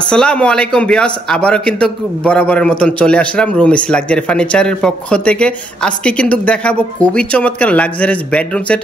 আসসালামু আলাইকুম বিয়াস, আবারও কিন্তু বরাবরের মতন চলে আসলাম রুমিস লাক্সারি ফার্নিচারের পক্ষ থেকে। আজকে কিন্তু দেখাবো খুবই চমৎকার লাক্সারিয়াস বেডরুম সেট।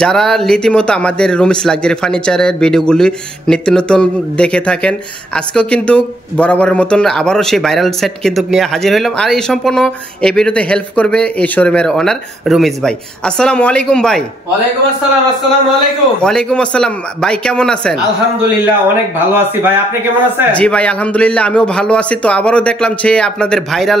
যারা রীতিমতো আমাদের রুমিস লাক্সারি ফার্নিচারের ভিডিওগুলি নিত্য নতুন দেখে থাকেন, আজকেও কিন্তু বরাবরের মতন আবারও সেই ভাইরাল সেট কিন্তু নিয়ে হাজির হইলাম। আর এই সম্পূর্ণ এই ভিডিওতে হেল্প করবে এই শোরুমের ওনার রুমিস ভাই। আসসালামু আলাইকুম ভাই। ওয়ালাইকুম আসসালাম। আসসালামু আলাইকুম। ওয়ালাইকুম আসসালাম ভাই, কেমন আছেন? আলহামদুলিল্লাহ অনেক ভালো আছি ভাই, আপনি কেমন আছেন? জি ভাই আলহামদুলিল্লাহ আমিও ভালো আছি। তো আবারও দেখলাম যে আপনাদের ভাইরাল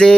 যে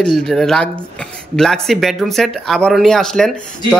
গ্লাক্সি বেডরুম সেট আবারও নিয়ে আসলেন, তো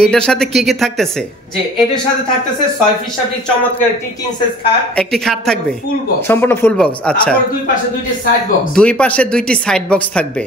এইটার সাথে কি কি থাকতেছে? যে এটার সাথে থাকতেছে 6 ফিট সাইজ চমৎকার একটি কিং সাইজ খাট, একটি খাট থাকবে ফুল বক্স, সম্পূর্ণ ফুল বক্স। আচ্ছা, আর দুই পাশে দুইটি সাইড বক্স, দুই পাশে দুইটি সাইড বক্স থাকবে।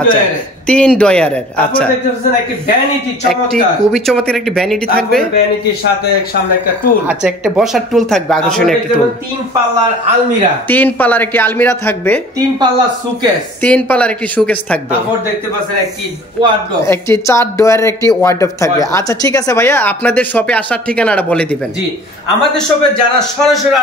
আচ্ছা, 3 ডয়ারের। আচ্ছা, দেখতে পাচ্ছেন একটি ভ্যানিটি চমৎকার, একটি খুবই চমৎকার একটি ভ্যানিটি থাকবে। ভ্যানিটির সাথে সামনে একটা টুল। আচ্ছা, একটা বসার টুল থাকবে, আকর্ষণীয় একটা টুল। 3 পাল্লার আলমিরা, 3 পাল্লার একটি আলমিরা থাকবে। 3 পাল্লার সুকেস, 3 পাল্লার একটি শোকেস থাকবে। তারপর দেখতে পাচ্ছেন একটি ওয়ার্ডরোব, একটি 4 ডয়ারের একটি ওয়ার্ডরোব থাকবে। আচ্ছা ঠিক আছে ভাইয়া, আপনাদের শপে আসার ঠিকানাটা বলে দিবেন। জি, আমাদের শপে যারা সরাসরি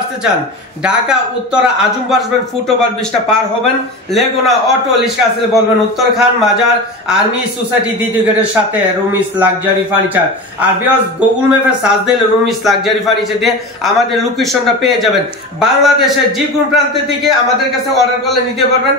আসতে চান, ঢাকা উত্তরা আজম আসবেন, ফুটওভার 20টা পার হবেন, লেগুনা অটো লিস্কা আসলে বলবেন উত্তরখান মাজার আর্মি সোসাইটি দ্বিতীয় গেটের সাথে রুমিস লাক্সারি ফার্নিচার। আর বিকজ গুগল ম্যাপে সার্চ দিলে রুমিস লাক্সারি ফার্নিচার দিয়ে আমাদের লোকেশনটা পেয়ে যাবেন। বাংলাদেশের যে কোনো প্রান্ত থেকে আমাদের কাছে অর্ডার করলে নিতে পারবেন,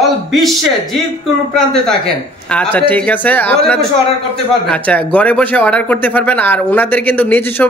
অল বিশ্বে যে কোনো প্রান্তে থাকেন। আচ্ছা ঠিক আছে, আপনারা অর্ডার করতে পারবেন। আচ্ছা, ঘরে বসে অর্ডার করতে পারবেন। আর ওনাদের কিন্তু নিজস্ব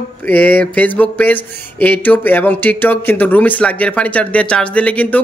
ফেসবুক পেজ, ইউটিউব এবং টিকটক কিন্তু রুমিস লাক্সারি ফার্নিচার দিয়ে চার্জ দিলে কিন্তু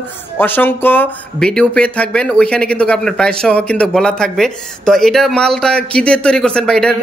অসংখ্য ভিডিও পেয়ে থাকবেন। ওইখানে কিন্তু আপনার প্রাইস সহ কিন্তু বলা থাকবে। তো এটার মালটা কি দিয়ে তৈরি করছেন বা এটার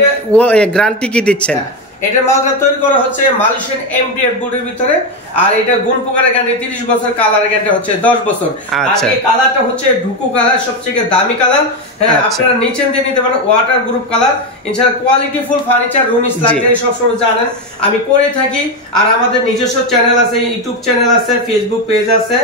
গ্যারান্টি কি দিচ্ছেন? এটার মালটা তৈরি করা হচ্ছে মালয়েশিয়ান এমডিএফ বোর্ডের ভিতরে। আর এটা গুণ প্রকারের গ্যারান্টি 30 বছর, কালারের গ্যারান্টি হচ্ছে 10 বছর। আর এই কালারটা হচ্ছে ঢুকু কালার, সবচেয়ে দামি কালার। হ্যাঁ, আপনারা নিচে দিয়ে নিতে পারেন ওয়াটার গ্রুপ কালার। ইনশাআল্লাহ কোয়ালিটি ফুল ফার্নিচার রুমিস লাক্সারি সবসময় জানেন আমি করে থাকি। আর আমাদের নিজস্ব চ্যানেল আছে, ইউটিউব চ্যানেল আছে, ফেসবুক পেজ আছে,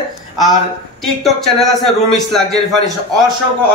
আর টিকটক চ্যানেল আছে রুমিস লাক্সারি ফার্নিচার।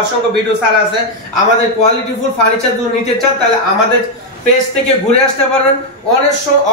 অসংখ্য ভিডিও সার আছে। আমাদের কোয়ালিটি ফুল ফার্নিচার যদি নিতে চান তাহলে আমাদের পেজ থেকে ঘুরে আসতে পারেন,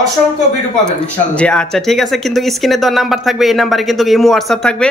অসংখ্য ভিডিও পাবেন ইনশাআল্লাহ। জি আচ্ছা ঠিক আছে, কিন্তু স্ক্রিনে দেওয়া নাম্বার থাকবে, এই নাম্বারে কিন্তু ইমো হোয়াটসঅ্যাপ থাকবে।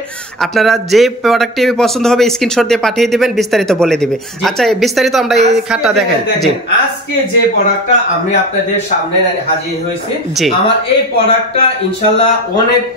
আপনারা যে প্রোডাক্টটি পছন্দ হবে স্ক্রিনশট দিয়ে পাঠিয়ে দিবেন, বিস্তারিত বলে দিবে। আচ্ছা, বিস্তারিত আমরা এই খাটটা দেখাই। জি, আজকে যে প্রোডাক্টটা আমি আপনাদের সামনে হাজির হয়েছি, আমার এই প্রোডাক্টটা ইনশাআল্লাহ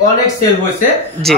অনেক সেল হয়েছে।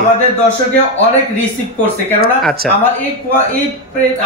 আমাদের দর্শকে অনেক রিসিভ করছে, কেননা আমার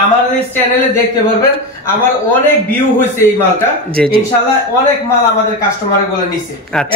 আমার এই চ্যানেলে দেখতে পারবেন আমার অনেক ভিউ হয়েছে এই মালটা। ইনশাআল্লাহ অনেক মাল আমাদের কাস্টমার গুলো নিছে।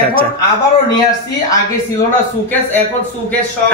এখন আবারও নিয়ে আসছি, আগে ছিল না সুকেস, এখন সুকেস সব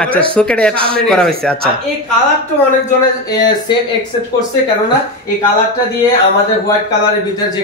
সামনে করা হয়েছে। আচ্ছা, এই কালারটা অনেক জনে সেট একসেপ্ট করছে, কেননা এই কালারটা দিয়ে আমাদের হোয়াইট কালারের ভিতরে যে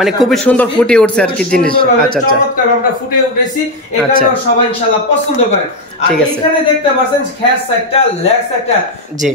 মানে খুবই সুন্দর ফুটে উঠছে আর কি জিনিস। আচ্ছা আচ্ছা, চমৎকার আমরা ফুটে উঠেছি, এখানে সবাই ইনশাআল্লাহ পছন্দ করে। ঠিক আছে, এখানে দেখতে পাচ্ছেন খের সাইডটা, লেগ সাইডটা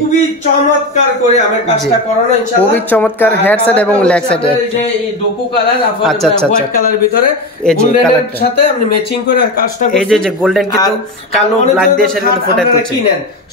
খুবই চমৎকার করে আমরা কাজটা করানো ইনশাআল্লাহ। খুবই চমৎকার হেড সাইড এবং লেগ সাইড, যে এই ডোকো কালার আপনাদের হোয়াইট কালারের ভিতরে গোল্ডেনের সাথে আপনি ম্যাচিং করে কাজটা করছেন। এই যে গোল্ডেন কিন্তু কালো ব্ল্যাক দিয়ে সেটা কিন্তু ফুটে উঠছে।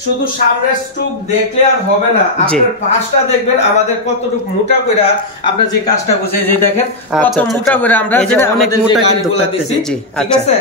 শুধু সামনের স্টুক দেখলে আর হবে না, আপনার পাশটা দেখবেন আমাদের কতটুকু মোটা করে আমরা যে কাজটা করছি। এই যে দেখেন কত মোটা করে আমরা এই যে অনেক মোটা কিন্তু দিছি। জি ঠিক আছে।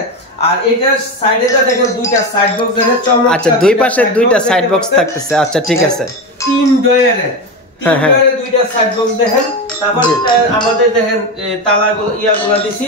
আর এটার সাইডে দেখেন দুইটা সাইড বক্স দেখেন চমৎকার। আচ্ছা, দুই পাশে দুইটা সাইড বক্স থাকতেছে। আচ্ছা ঠিক আছে, 3 ডয়ারে দুইটা সাইড বক্স দেখেন। তারপর আমাদের দেখেন তালাগুলো ইয়াগুলো দিছি,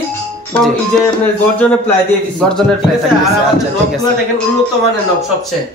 এই যে আপনার গর্জনের প্লাই দিয়ে দিছি, গর্জনের প্লাই থাকছে। আর আমাদের নবগুলো দেখেন উন্নত মানের নব, সবচেয়ে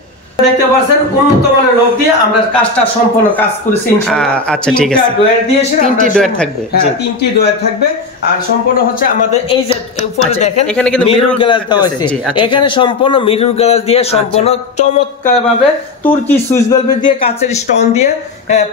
দেখতে পাচ্ছেন উন্নত মানের নব দিয়ে আমরা কাজটা সম্পূর্ণ কাজ করেছি ইনশাআল্লাহ। আচ্ছা ঠিক আছে, 3টা ডয়ার দিয়েছি, 3টি ডয়ার থাকবে। হ্যাঁ, 3টি ডয়ার থাকবে। আর সম্পূর্ণ হচ্ছে আমাদের এই যে উপরে দেখেন এখানে কিন্তু মিরর গ্লাস দেওয়া হয়েছে। এখানে সম্পূর্ণ মিরর গ্লাস দিয়ে সম্পূর্ণ চমৎকার ভাবে তুর্কি সুইচ ভেলভেট দিয়ে কাচের স্টোন দিয়ে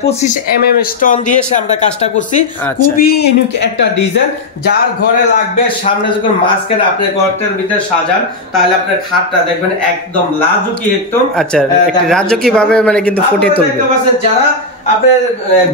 25 mm স্টোন দিয়ে আমরা কাজটা করছি। খুবই ইউনিক একটা ডিজাইন, যার ঘরে লাগবে সামনে যখন মাঝখানে আপনি ঘরটার ভিতরে সাজান তাহলে আপনার খাটটা দেখবেন একদম লাজুকি, একদম আচ্ছা একটা রাজকীয় ভাবে মানে কিন্তু ফুটে তুলবে। দেখতে পাচ্ছেন যারা আপনার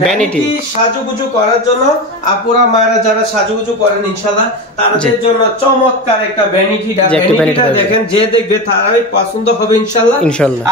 ভ্যানিটি সাজুগুজু করার জন্য আপুরা মায়েরা যারা সাজুগুজু করেন ইনশাআল্লাহ তাদের জন্য চমৎকার একটা ভ্যানিটিটা দেখেন, যে দেখবে তারাই পছন্দ হবে ইনশাআল্লাহ।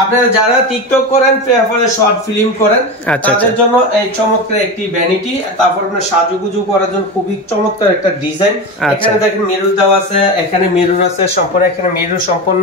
আপনারা যারা টিকটক করেন, তারপরে শর্ট ফিল্ম করেন, তাদের জন্য এই চমৎকার একটি ভ্যানিটি। তারপর আপনার সাজুগুজু করার জন্য খুবই চমৎকার একটা ডিজাইন। এখানে দেখেন মিরর দেওয়া আছে, এখানে মিরর আছে সম্পূর্ণ, এখানে মিরর সম্পূর্ণ।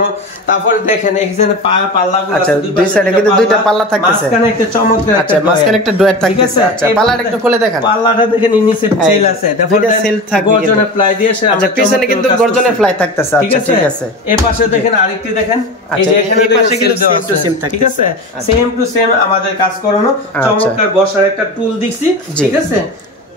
তারপরে দেখেন এখানে পাল্লাগুলো আছে, দুই সাইডে কিন্তু দুইটা পাল্লা থাকতেছে, মাঝখানে একটা চমৎকার একটা মাঝখানে একটা ডুয়ার থাকতেছে। আচ্ছা পাল্লাটা একটু খুলে দেখেন, পাল্লাটা দেখেন নিচে সেল আছে, তারপরে সেল থাকবে গর্জনের প্লাই দিয়ে। আচ্ছা পিছনে কিন্তু গর্জনের ফ্লাই থাকতেছে। আচ্ছা ঠিক আছে, এই পাশে দেখেন আরেকটি দেখেন, এই যে এখানে পাশে কিন্তু সেম টু সেম থাকে, ঠিক আছে, সেম টু সেম আমাদের কাজ করানো। চমৎকার বসার একটা টুল দিছি, ঠিক আছে।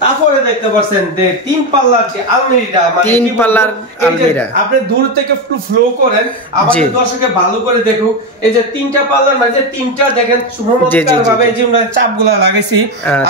তারপরে দেখতে পাচ্ছেন যে তিন পাল্লার যে আলমিরা, মানে তিন পাল্লার আলমিরা আপনি দূর থেকে একটু ফ্লো করেন, আমাদের দর্শকে ভালো করে দেখুক। এই যে তিনটা পাল্লার মাঝে তিনটা দেখেন চমৎকার ভাবে যে চাপগুলো লাগাইছি।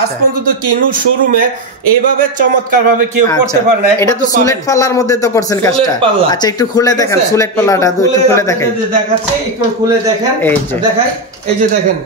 আজ পর্যন্ত কেনু শোরুমে এইভাবে চমৎকার ভাবে কেউ করতে পারে না। এটা তো সুলেট পাল্লার মধ্যে তো করছেন কাজটা। আচ্ছা একটু খুলে দেখেন সুলেট পাল্লাটা, একটু খুলে দেখেন, দেখাচ্ছি একটু খুলে দেখেন, এই যে দেখাই, এই যে দেখেন।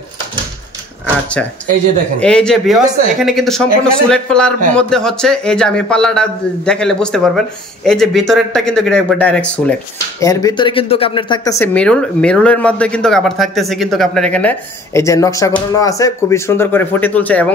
আচ্ছা এই যে দেখেন, এই যে ভিউয়ার্স এখানে কিন্তু সম্পূর্ণ সুলেট পাল্লার মধ্যে হচ্ছে। এই যে আমি পাল্লাটা দেখালে বুঝতে পারবেন, এই যে ভিতরেরটা কিন্তু একবার ডাইরেক্ট সুলেট, এর ভিতরে কিন্তু আপনার থাকতেছে মেরুল, মেরুলের মধ্যে কিন্তু আবার থাকতেছে কিন্তু আপনার এখানে এই যে নকশা করানো আছে, খুবই সুন্দর করে ফুটে তুলছে এবং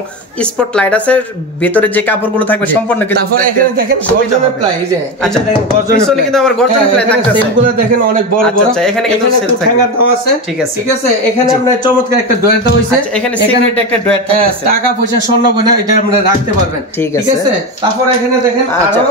স্পট লাইট আছে। ভিতরে যে কাপড়গুলো থাকবে সম্পূর্ণ কিন্তু তারপরে এখানে দেখেন গর্জনের প্লাই, এই যে আচ্ছা দেখেন গর্জনের পিছনে কিন্তু আবার গর্জন প্লাই থাকতেছে, সেলগুলো দেখেন অনেক বড় বড়। আচ্ছা এখানে কিন্তু সেল থাকে, হ্যাঙ্গার দেওয়া আছে, ঠিক আছে, ঠিক আছে। এখানে আমরা চমৎকার একটা ডয়ার দেওয়া হইছে, এখানে সিগারেট একটা ডয়ার থাকতেছে, টাকা পয়সা স্বর্ণ গয়না এটা আমরা রাখতে পারবেন, ঠিক আছে। তারপর এখানে দেখেন আরো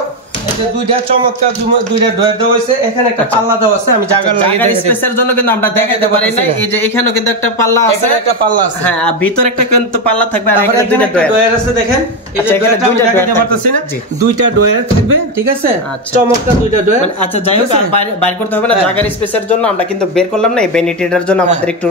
এই যে দুইটা চমৎকার দুইটা ডয়ার দেওয়া হইছে, এখানে একটা পাল্লা দেওয়া আছে। আমি জায়গা লাগিয়ে স্পেসের জন্য কিন্তু আমরা দেখাতে পারি না। এই যে এখানেও কিন্তু একটা পাল্লা আছে, এখানে একটা পাল্লা আছে, হ্যাঁ আর ভিতরে একটা কিন্তু পাল্লা থাকবে, আর এখানে দুইটা ডয়ার আছে দেখেন। এই যে ডয়ারটা আমি দেখাতে পারতেছি না, দুইটা ডয়ার থাকবে, ঠিক আছে, চমৎকার দুইটা ডয়ার। আচ্ছা যাই হোক বাইরে করতে হবে না, জায়গার স্পেসের জন্য আমরা কিন্তু বের করলাম না, এই ভ্যানিটিটার জন্য আমাদের একটু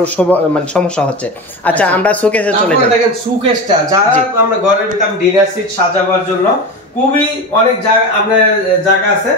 মানে সমস্যা হচ্ছে। আচ্ছা আমরা সুকেসে চলে যাই। দেখেন সুকেসটা যারা আমরা ঘরের ভিতরে ডিনার সিট সাজাবার জন্য খুবই অনেক জায়গা আপনার জায়গা আছে,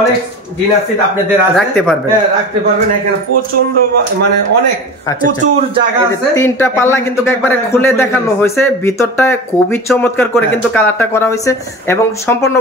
অনেক ডিনার সিট আপনাদের রাখতে পারবেন, রাখতে পারবেন। এখানে প্রচন্ড মানে অনেক প্রচুর জায়গা আছে। তিনটা পাল্লা কিন্তু একবারে খুলে দেখানো হয়েছে, ভিতরটা খুবই চমৎকার করে কিন্তু কালারটা করা হয়েছে এবং সম্পূর্ণ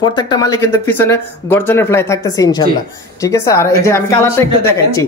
প্রত্যেকটা মালে কিন্তু পিছনে গর্জনের ফ্লাই থাকতেছে ইনশাআল্লাহ, ঠিক আছে। আর এই যে আমি কালারটা একটু দেখাচ্ছি,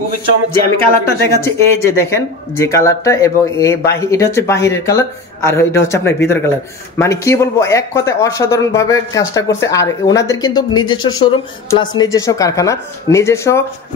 যে আমি কালারটা দেখাচ্ছি, এই যে দেখেন যে কালারটা, এবং এই এটা হচ্ছে বাহিরের কালার আর এটা হচ্ছে আপনার ভিতরের কালার। মানে কি বলবো, এক কথায় অসাধারণ ভাবে কাজটা করছে। আর ওনাদের কিন্তু নিজস্ব শোরুম প্লাস নিজস্ব কারখানা, নিজস্ব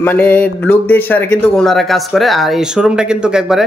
মানে লোক দিয়ে সারে কিন্তু ওনারা কাজ করে। আর এই শোরুমটা কিন্তু একবারে,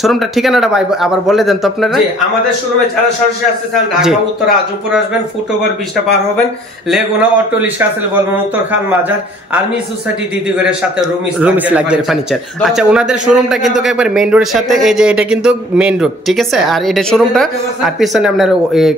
শোরুমটা ঠিকানাটা আবার বলে দেন তো আপনারা। আমাদের শোরুমে যারা সরাসরি আসতে চান, ঢাকা উত্তর আজমপুর আসবেন, ফুটওভার 20টা পার হবেন, লেগুনা অটো রিক্সা আসলে বলবেন উত্তর খান মাজার আর্মি সোসাইটি দিদিগরের সাথে রুমিস লাক্সারি ফার্নিচার। আচ্ছা ওনাদের শোরুমটা কিন্তু একবার মেইন রোডের সাথে, এই যে এটা কিন্তু মেইন রোড, ঠিক আছে। আর এটা শোরুমটা আর পিছনে আপনার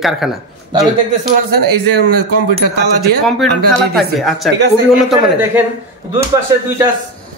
কারখানা। তাহলে দেখতেছেন পাচ্ছেন এই যে কম্পিউটার তালা দিয়ে, কম্পিউটার তালা থাকবে। আচ্ছা খুবই উন্নত মানের। দেখেন দুই পাশে দুইটা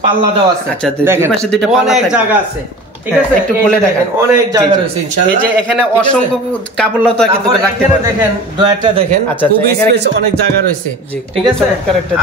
পাল্লা দেওয়া আছে, আচ্ছা দুই পাশে দুইটা পাল্লা থাকে, অনেক জায়গা আছে, ঠিক আছে। একটু খুলে দেখেন, অনেক জায়গা রয়েছে ইনশাআল্লাহ। এই যে এখানে অসংখ্য কাপড় লতা কিন্তু রাখতে পারেন। দেখেন ডয়ারটা দেখেন, খুবই স্পেস, অনেক জায়গা রয়েছে, ঠিক আছে।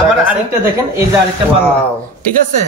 আবার আরেকটা দেখেন, এই যে আরেকটা পাল্লা, ঠিক আছে।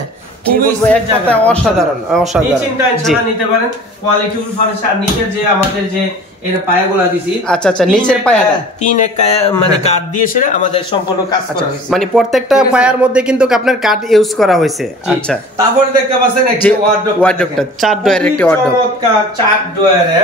খুবই এক কথা অসাধারণ, অসাধারণ। এই চিন্তা ইনশাআল্লাহ নিতে পারেন। কোয়ালিটিফুল ফার্নিচার, নিচের যে আমাদের যে এর পায়াগুলা দিছি, আচ্ছা আচ্ছা নিচের পায়াটা তিন এক মানে কাঠ দিয়ে সেটা আমাদের সম্পূর্ণ কাজ করা হয়েছে, মানে প্রত্যেকটা পায়ার মধ্যে কিন্তু আপনার কাঠ ইউজ করা হয়েছে। আচ্ছা তারপরে দেখতে পাচ্ছেন একটি ওয়ার্ডরোবটা, চার ডয়ারের একটি ওয়ার্ডরোব, চমৎকার চার ডয়ারে,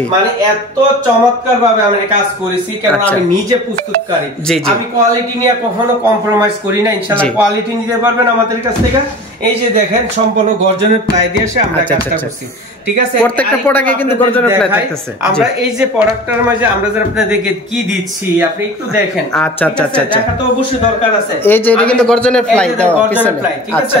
মানে এত চমৎকার ভাবে আমি কাজ করেছি কারণ আমি নিজে প্রস্তুতকারী, আমি কোয়ালিটি নিয়ে কখনো কম্প্রোমাইজ করি না। ইনশাআল্লাহ কোয়ালিটি নিতে পারবেন আমাদের কাছ থেকে। এই যে দেখেন সম্পূর্ণ গর্জনের প্লাই দিয়ে আমরা কাজটা করছি, ঠিক আছে। প্রত্যেকটা প্রোডাক্টে কিন্তু গর্জনের প্লাই থাকতেছে। আমরা এই যে প্রোডাক্টটার মাঝে আমরা যারা আপনাদেরকে কি দিচ্ছি আপনি একটু দেখেন। আচ্ছা আচ্ছা আচ্ছা দেখা তো অবশ্যই দরকার আছে। এই যে এটা কিন্তু গর্জনের প্লাই দাও পিছনে, ঠিক আছে।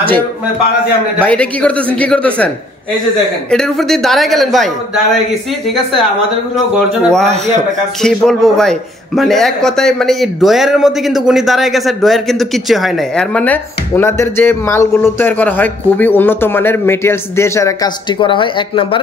আমি পাড়া দিয়ে আমরা ভাই এটা কি করতেছেন, কি করতেছেন? এই যে দেখেন এটার উপর দিয়ে দাঁড়ায় গেলেন ভাই, দাঁড়ায় গেছি, ঠিক আছে। আমাদের গুলো গর্জনের প্লাই দিয়ে আমরা কাজ কি বলবো ভাই, মানে এক কথায় মানে এই ডয়ারের মধ্যে কিন্তু উনি দাঁড়ায় গেছে, ডয়ার কিন্তু কিচ্ছু হয় না। এর মানে ওনাদের যে মালগুলো তৈরি করা হয় খুবই উন্নত মানের মেটেরিয়ালস দিয়ে সারা কাজটি করা হয়, এক নাম্বার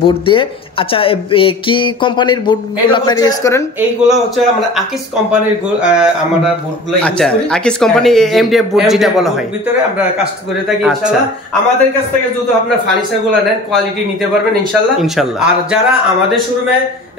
বুট দিয়ে। আচ্ছা কি কোম্পানির বুটগুলো আপনারা ইউজ করেন? এইগুলো হচ্ছে আমরা আকিস কোম্পানির আমরা বুটগুলো ইউজ করি। আচ্ছা আকিস কোম্পানি এমডিএফ বুট যেটা বলা হয় ভিতরে আমরা কাজ করে থাকি ইনশাআল্লাহ। আমাদের কাছ থেকে যদি আপনারা ফার্নিচার গুলো নেন কোয়ালিটি নিতে পারবেন ইনশাআল্লাহ। আর যারা আমাদের শোরুমে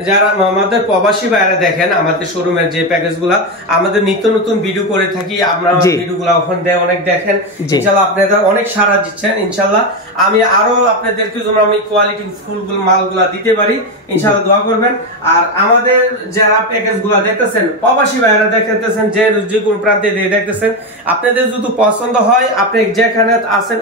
যারা আমাদের প্রবাসী ভাইরা দেখেন আমাদের শোরুমের যে প্যাকেজগুলো আমাদের নিত্য নতুন ভিডিও করে থাকি, আপনারা ভিডিওগুলো ওখানে অনেক দেখেন ইনশাআল্লাহ, আপনারা অনেক সাড়া দিচ্ছেন ইনশাআল্লাহ। আমি আরো আপনাদেরকে জন্য আমি কোয়ালিটি ফুলগুলো মালগুলা দিতে পারি ইনশাআল্লাহ, দোয়া করবেন। আর আমাদের যারা প্যাকেজগুলো দেখতেছেন প্রবাসী ভাইরা দেখতেছেন, যে কোন প্রান্তে দিয়ে দেখতেছেন, আপনাদের যদি পছন্দ হয় আপনি যেখানে আছেন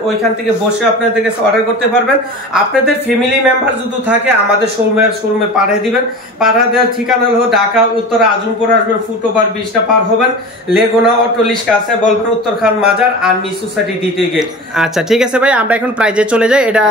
ওইখান থেকে বসে আপনাদের কাছে অর্ডার করতে পারবেন। আপনাদের ফ্যামিলি মেম্বার যদি থাকে আমাদের শোরুমে পাঠিয়ে দিবেন। পাঠা দেওয়ার ঠিকানা হলো ঢাকা উত্তরা আজমপুর আসবেন, ফুটওভার 20টা পার হবেন, লেগুনা অটোলিশ কাছে বলবেন উত্তরখান মাজার আর্মি সোসাইটি দ্বিতীয় গেট। আচ্ছা ঠিক আছে ভাই, আমরা এখন প্রাইজে চলে যাই। এটা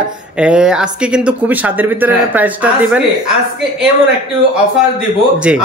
আজকে কিন্তু খুবই স্বাদের ভিতরে প্রাইসটা দিবেন। আজকে এমন একটি অফার দিব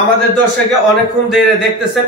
আমাদের দর্শকে অনেকক্ষণ ধরে দেখতেছেন,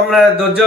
আপনারা ধৈর্য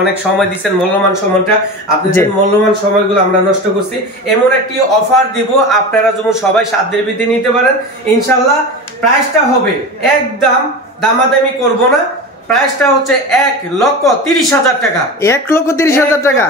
অনেক সময় দিচ্ছেন, মূল্যবান সময়টা আপনাদের মূল্যবান সময়গুলো আমরা নষ্ট করছি। এমন একটি অফার দিব আপনারা যেমন সবাই সাধ্যের ভিতরে নিতে পারেন ইনশাআল্লাহ। প্রাইসটা হবে একদম দামাদামি করব না, প্রাইসটা হচ্ছে 1,30,000 টাকা। 1,30,000 টাকা।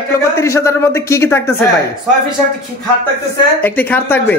1,30,000 এর মধ্যে কি কি থাকতেছে ভাই? 6 পিস একটি খাট থাকতেছে, একটি খাট থাকবে,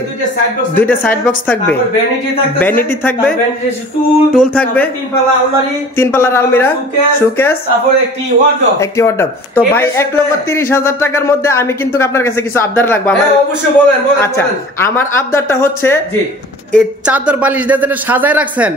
দুইটা সাইড বক্স থাকবে, ভ্যানিটি থাকবে, টুল থাকবে, 3 পাল্লা আলমারি, 3 পাল্লার আলমিরা, শোকেস, তারপর একটি ওয়ার্ডরোব। তো ভাই 1,30,000 টাকার মধ্যে আমি কিন্তু আপনার কাছে কিছু আবদার রাখবো। আমার অবশ্যই বলেন। আচ্ছা, আমার আবদারটা হচ্ছে এই চাদর বালিশ দিয়ে সাজায় রাখছেন,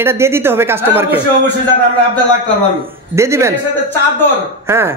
এটা দিয়ে দিতে হবে কাস্টমারকে। অবশ্যই জান, আমরা আবদার রাখলাম, আমি দিয়ে দিবেন। এর সাথে চাদর, হ্যাঁ,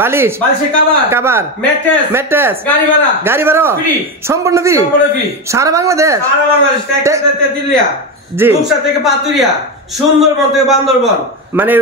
বালিশের কভার, ম্যাট্রেস, গাড়ি ভাড়া ফ্রি, সম্পূর্ণ ফ্রি সারা বাংলাদেশ। দিল্লিয়া, জি, রূপসা থেকে পাতুরিয়া, সুন্দরবন থেকে বান্দরবন, মানে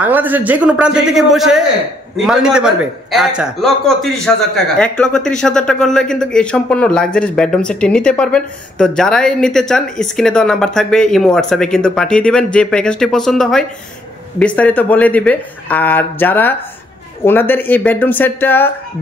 বাংলাদেশের যে কোনো প্রান্ত থেকে বসে মাল নিতে পারবে। আচ্ছা, 1,30,000 টাকা। 1,30,000 টাকা হলে কিন্তু এই সম্পূর্ণ লাক্সারিয়াস বেডরুম সেটটি নিতে পারবেন। তো যারাই নিতে চান স্ক্রিনে দেওয়া নাম্বার থাকবে, ইমো হোয়াটসঅ্যাপে কিন্তু পাঠিয়ে দিবেন। যে প্যাকেজটি পছন্দ হয় বিস্তারিত বলে দিবে। আর যারা ওনাদের এই বেডরুম সেটটা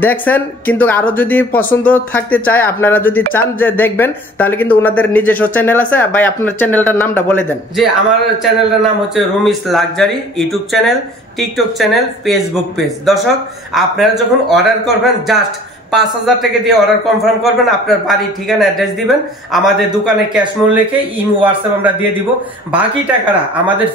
দেখছেন কিন্তু আরো যদি পছন্দ থাকতে চায়, আপনারা যদি চান যে দেখবেন, তাহলে কিন্তু ওনাদের নিজস্ব চ্যানেল আছে। ভাই আপনার চ্যানেলটার নামটা বলে দেন। যে আমার চ্যানেলটার নাম হচ্ছে Rumi's luxury, YouTube channel, TikTok channel, Facebook page. দর্শক, আপনারা যখন অর্ডার করবেন জাস্ট 5,000 টাকা দিয়ে অর্ডার কনফার্ম করবেন, আপনার বাড়ির ঠিকানা অ্যাড্রেস দিবেন, আমাদের দোকানে ক্যাশ মূল্য লিখে ইমো হোয়াটসঅ্যাপ আমরা দিয়ে দিব। বাকি টাকাটা আমাদের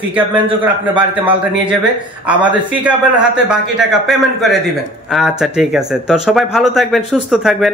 পিকআপ ম্যান যখন আপনার বাড়িতে মালটা নিয়ে যাবে, আমাদের পিকআপ ম্যানের হাতে বাকি টাকা পেমেন্ট করে দিবেন। আচ্ছা ঠিক আছে, তো সবাই ভালো থাকবেন, সুস্থ থাকবেন,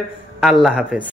আল্লাহ হাফেজ।